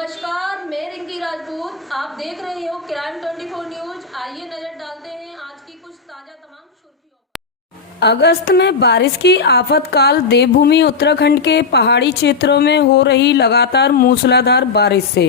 नमस्कार, मैं रिंकी राजपूत। आप देख रहे हो क्राइम 24 न्यूज। आइए नजर डालते हैं आज की कुछ ताजा तमाम सुर्खियों। अगस्त में बारिश की आफतकाल देवभूमि उत्तराखंड के पहाड़ी क्षेत्रों में हो रही लगातार मूसलाधार बारिश से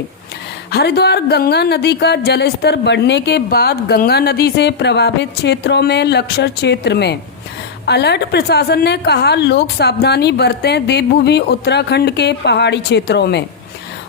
हरिद्वार गंगा नदी का जलस्तर बढ़ने के बाद गंगा नदी से प्रभावित क्षेत्रों में लक्सर क्षेत्र में अलर्ट। प्रशासन ने कहा, लोग सावधानी बरतें। देवभूमि उत्तराखंड के पहाड़ी क्षेत्रों में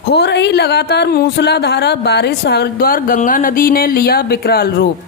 हो रही लगातार मूसलाधार बारिश हरिद्वार गंगा नदी ने लिया विकराल रूप।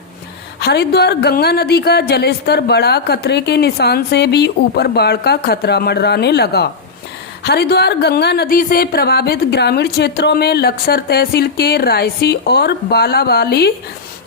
हरिद्वार गंगा नदी का जलस्तर बढ़ा, खतरे के निशान से भी ऊपर बाढ़ का खतरा मंडराने लगा। हरिद्वार गंगा नदी से प्रभावित ग्रामीण क्षेत्रों में लक्सर तहसील के रायसी और बालावाली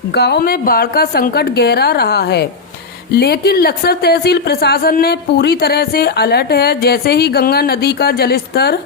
गांव में बाढ़ का संकट गहरा रहा है, लेकिन लक्सर तहसील प्रशासन ने पूरी तरह से अलर्ट है। जैसे ही गंगा नदी का जलस्तर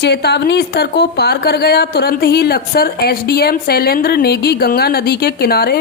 चेतावनी स्तर को पार कर गया, तुरंत ही लक्सर एसडीएम शैलेंद्र नेगी गंगा नदी के किनारे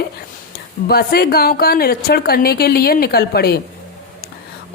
बसे गांव का निरीक्षण करने के लिए निकल पड़े।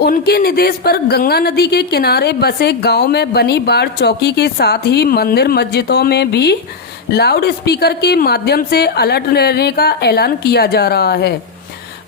उनके निर्देश पर गंगा नदी के किनारे बसे गांव में बनी बाढ़ चौकी के साथ ही मंदिर मस्जिदों में भी लाउड स्पीकर के माध्यम से अलर्ट रहने का ऐलान किया जा रहा है।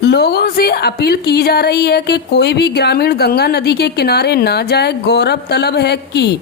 लोगों से अपील की जा रही है कि कोई भी ग्रामीण गंगा नदी के किनारे ना जाए। गौरव तलब है कि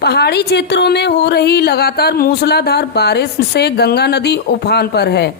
पहाड़ी क्षेत्रों में हो रही लगातार मूसलाधार बारिश से गंगा नदी उफान पर है।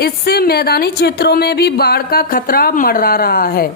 इससे मैदानी क्षेत्रों में भी बाढ़ का खतरा मंडरा रहा है।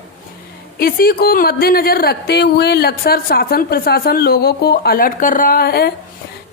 इसी को मद्देनजर रखते हुए लक्सर शासन प्रशासन लोगों को अलर्ट कर रहा है।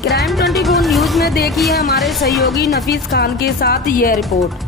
क्राइम 24 न्यूज में देखिए हमारे सहयोगी नफीस खान के साथ यह रिपोर्ट।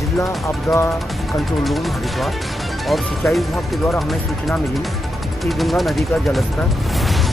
जिला आपदा कंट्रोल रूम हरिद्वार और सिंचाई विभाग के द्वारा हमें सूचना मिली कि गंगा नदी का जलस्तर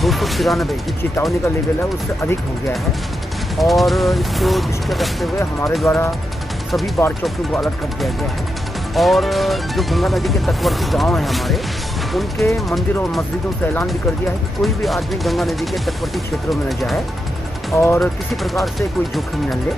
293 जो चेतावनी का लेवल है उससे अधिक हो गया है, और इसको दृष्टि रखते हुए हमारे द्वारा सभी बाढ़ चौकियों को अलर्ट कर दिया गया है। और जो गंगा नदी के तटवर्ती गांव हैं हमारे, उनके मंदिर और मस्जिदों से ऐलान भी कर दिया है कि कोई भी आदमी गंगा नदी के तटवर्ती क्षेत्रों में न जाए और किसी प्रकार से कोई जोखिम न ले।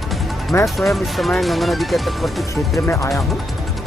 मैं स्वयं इस समय गंगा नदी के तटवर्ती क्षेत्र में आया हूँ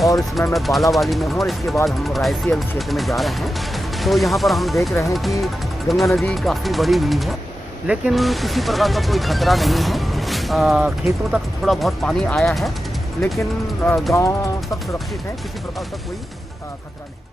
और इस समय मैं बालावाली में हूँ और इसके बाद हम रायसी क्षेत्र में जा रहे हैं। तो यहाँ पर हम देख रहे हैं कि गंगा नदी काफ़ी बड़ी हुई है, लेकिन किसी प्रकार का कोई खतरा नहीं है। खेतों तक थोड़ा बहुत पानी आया है, लेकिन गांव सब सुरक्षित हैं, किसी प्रकार का कोई खतरा नहीं।